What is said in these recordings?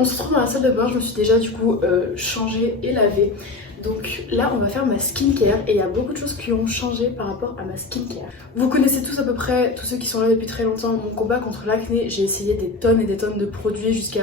On se retrouve dans la salle de bain, je me suis déjà du coup changée et lavée. Donc là on va faire ma skincare et il y a beaucoup de choses qui ont changé par rapport à ma skincare. Vous connaissez tous à peu près, tous ceux qui sont là depuis très longtemps, mon combat contre l'acné. J'ai essayé des tonnes et des tonnes de produits jusqu'à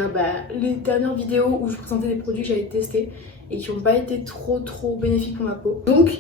les dernières vidéos où je présentais des produits que j'avais testés et qui n'ont pas été trop bénéfiques pour ma peau. Donc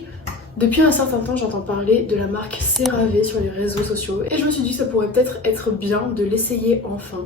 depuis un certain temps j'entends parler de la marque CeraVe sur les réseaux sociaux et je me suis dit que ça pourrait peut-être être bien de l'essayer enfin.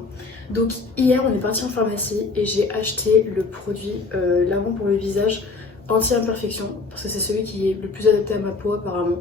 Donc hier on est parti en pharmacie et j'ai acheté le produit l'avant pour le visage anti-imperfection parce que c'est celui qui est le plus adapté à ma peau apparemment.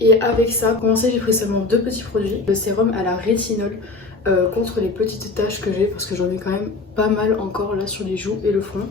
Et avec ça, pour commencer j'ai pris seulement 2 petits produits. Le sérum à la rétinol contre les petites taches que j'ai parce que j'en ai quand même pas mal encore là sur les joues et le front.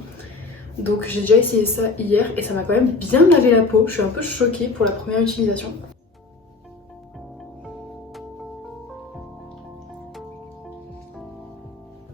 Donc j'ai déjà essayé ça hier et ça m'a quand même bien lavé la peau. Je suis un peu choquée pour la première utilisation.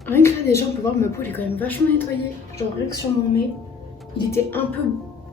Rien que là déjà on peut voir que ma peau elle est quand même vachement nettoyée. Genre rien que sur mon nez, il était un peu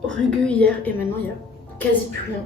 rugueux hier et maintenant il y a quasi plus rien.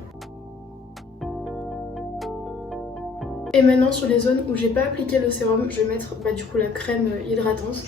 Et maintenant sur les zones où j'ai pas appliqué le sérum, je vais mettre du coup la crème hydratante.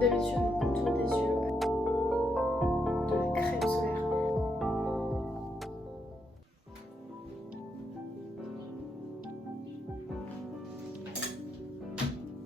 D'habitude on contourne des yeux de la crème solaire.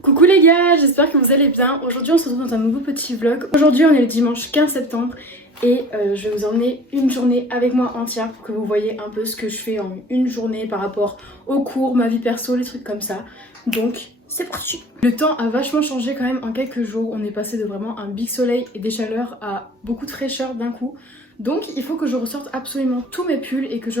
Coucou les gars, j'espère que vous allez bien. Aujourd'hui on se retrouve dans un nouveau petit vlog. Aujourd'hui on est le dimanche 15 septembre et je vais vous emmener une journée avec moi entière pour que vous voyez un peu ce que je fais en une journée par rapport aux cours, ma vie perso, les trucs comme ça. Donc c'est parti. Le temps a vachement changé quand même en quelques jours. On est passé de vraiment un big soleil et des chaleurs à beaucoup de fraîcheur d'un coup. Donc il faut que je ressorte absolument tous mes pulls et que je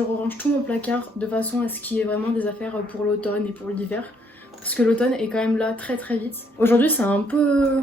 range tout mon placard de façon à ce qu'il y ait vraiment des affaires pour l'automne et pour l'hiver. Parce que l'automne est quand même là très vite. Aujourd'hui c'est un peu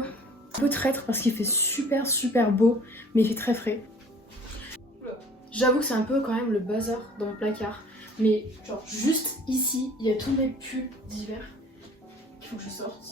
traître parce qu'il fait super beau, mais il fait très frais. J'avoue que c'est un peu quand même le bazar dans mon placard. Mais genre juste ici, il y a tous mes pulls d'hiver qu'il faut que je sorte.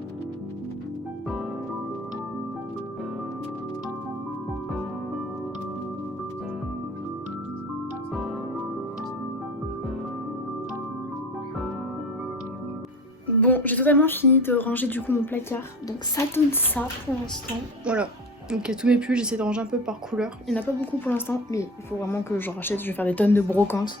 Bon, j'ai totalement fini de ranger du coup mon placard. Donc ça donne ça pour l'instant. Voilà. Donc il y a tous mes pulls, j'essaie de ranger un peu par couleur. Il n'y en a pas beaucoup pour l'instant, mais il faut vraiment que j'en rachète. Je vais faire des tonnes de brocantes,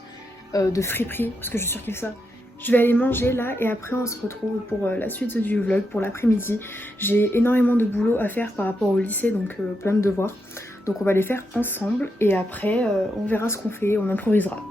de friperies, parce que je surkiffe ça. Je vais aller manger là et après on se retrouve pour la suite du vlog, pour l'après-midi. J'ai énormément de boulot à faire par rapport au lycée, donc plein de devoirs. Donc on va les faire ensemble et après on verra ce qu'on fait, on improvisera.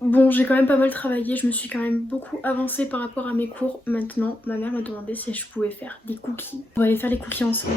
Bon, j'ai quand même pas mal travaillé, je me suis quand même beaucoup avancée par rapport à mes cours. Maintenant, ma mère m'a demandé si je pouvais faire des cookies. On va aller faire les cookies ensemble.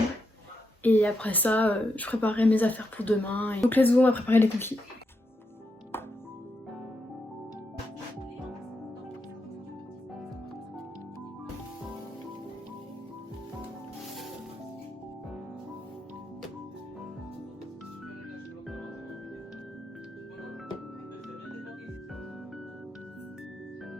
Et après ça, je préparerai mes affaires pour demain. Donc let's go, on va préparer les cookies.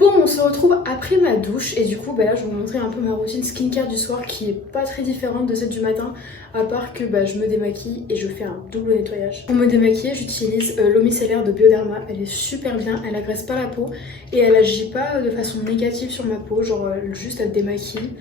Bon, on se retrouve après ma douche et du coup là je vais vous montrer un peu ma routine skincare du soir qui est pas très différente de celle du matin, à part que je me démaquille et je fais un double nettoyage. Pour me démaquiller j'utilise l'eau micellaire de Bioderma, elle est super bien, elle agresse pas la peau et elle agit pas de façon négative sur ma peau, genre juste elle démaquille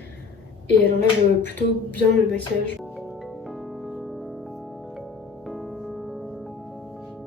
et elle enlève plutôt bien le maquillage.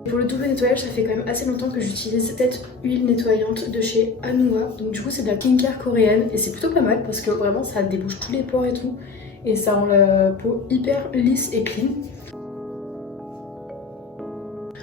Pour le double nettoyage, ça fait quand même assez longtemps que j'utilise cette huile nettoyante de chez Anua. Donc du coup c'est de la skincare coréenne et c'est plutôt pas mal parce que vraiment ça débouche tous les pores et tout. Et ça rend la peau hyper lisse et clean.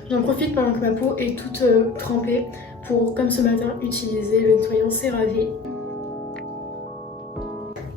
J'en profite pendant que ma peau est toute trempée pour, comme ce matin, utiliser le nettoyant CeraVe.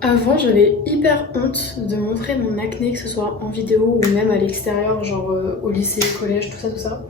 Avant j'avais hyper honte de montrer mon acné, que ce soit en vidéo ou même à l'extérieur, genre au lycée, collège, tout ça.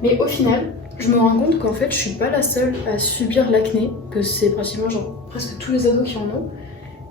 Mais au final, je me rends compte qu'en fait je suis pas la seule à subir l'acné, que c'est pratiquement genre presque tous les ados qui en ont.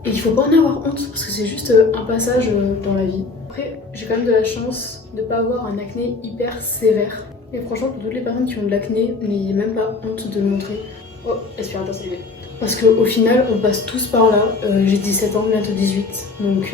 Et il faut pas en avoir honte parce que c'est juste un passage dans la vie. Après j'ai quand même de la chance de pas avoir un acné hyper sévère. Et franchement pour toutes les personnes qui ont de l'acné, n'ayez même pas honte de le montrer. Oh, l'aspirateur s'est levé. Parce qu'au final, on passe tous par là. J'ai 17 ans, bientôt 18. Donc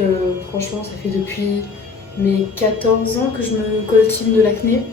franchement, ça fait depuis mes 14 ans que je me coltine de l'acné.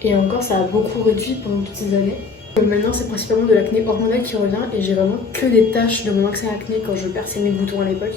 Et encore, ça a beaucoup réduit pendant toutes ces années. Maintenant, c'est principalement de l'acné hormonal qui revient. Et j'ai vraiment que des taches de mon accès à acné quand je perçais mes boutons à l'époque,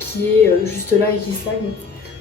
qui est juste là et qui stagne.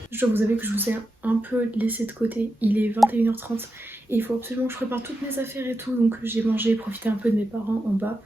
Je dois vous avouer que je vous ai un peu laissé de côté. Il est 21h30 et il faut absolument que je prépare toutes mes affaires et tout. Donc j'ai mangé et profité un peu de mes parents en bas.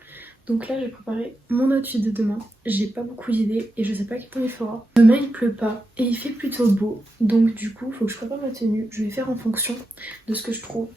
Donc là j'ai préparé mon outfit de demain, j'ai pas beaucoup d'idées et je sais pas quel temps il fera. Demain il pleut pas et il fait plutôt beau, donc du coup faut que je prépare ma tenue, je vais faire en fonction de ce que je trouve.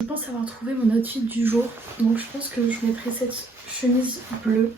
Je pense avoir trouvé mon outfit du jour, donc je pense que je mettrai cette chemise bleue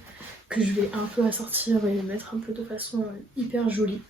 que je vais un peu assortir et mettre un peu de façon hyper jolie.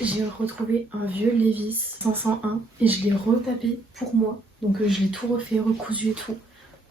J'ai retrouvé un vieux Levi's 501 et je l'ai retapé pour moi. Donc je l'ai tout refait, recousu et tout.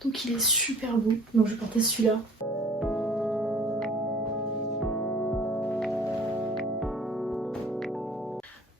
Donc il est super beau. Donc je vais porter celui-là.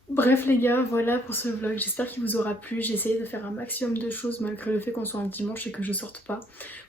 Bref les gars, voilà pour ce vlog, j'espère qu'il vous aura plu. J'ai essayé de faire un maximum de choses malgré le fait qu'on soit un dimanche et que je sorte pas,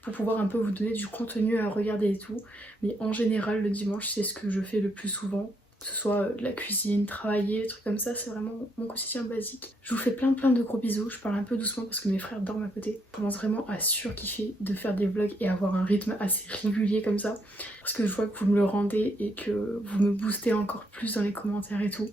pour pouvoir un peu vous donner du contenu à regarder et tout. Mais en général le dimanche c'est ce que je fais le plus souvent, que ce soit de la cuisine, travailler, des trucs comme ça, c'est vraiment mon quotidien basique. Je vous fais plein de gros bisous, je parle un peu doucement parce que mes frères dorment à côté. Je commence vraiment à surkiffer de faire des vlogs et avoir un rythme assez régulier comme ça, parce que je vois que vous me le rendez et que vous me boostez encore plus dans les commentaires et tout.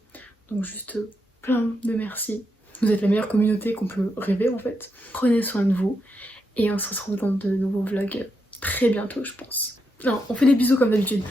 Donc juste plein de merci. Vous êtes la meilleure communauté qu'on peut rêver en fait. Prenez soin de vous et on se retrouve dans de nouveaux vlogs très bientôt je pense. Non, on fait des bisous comme d'habitude.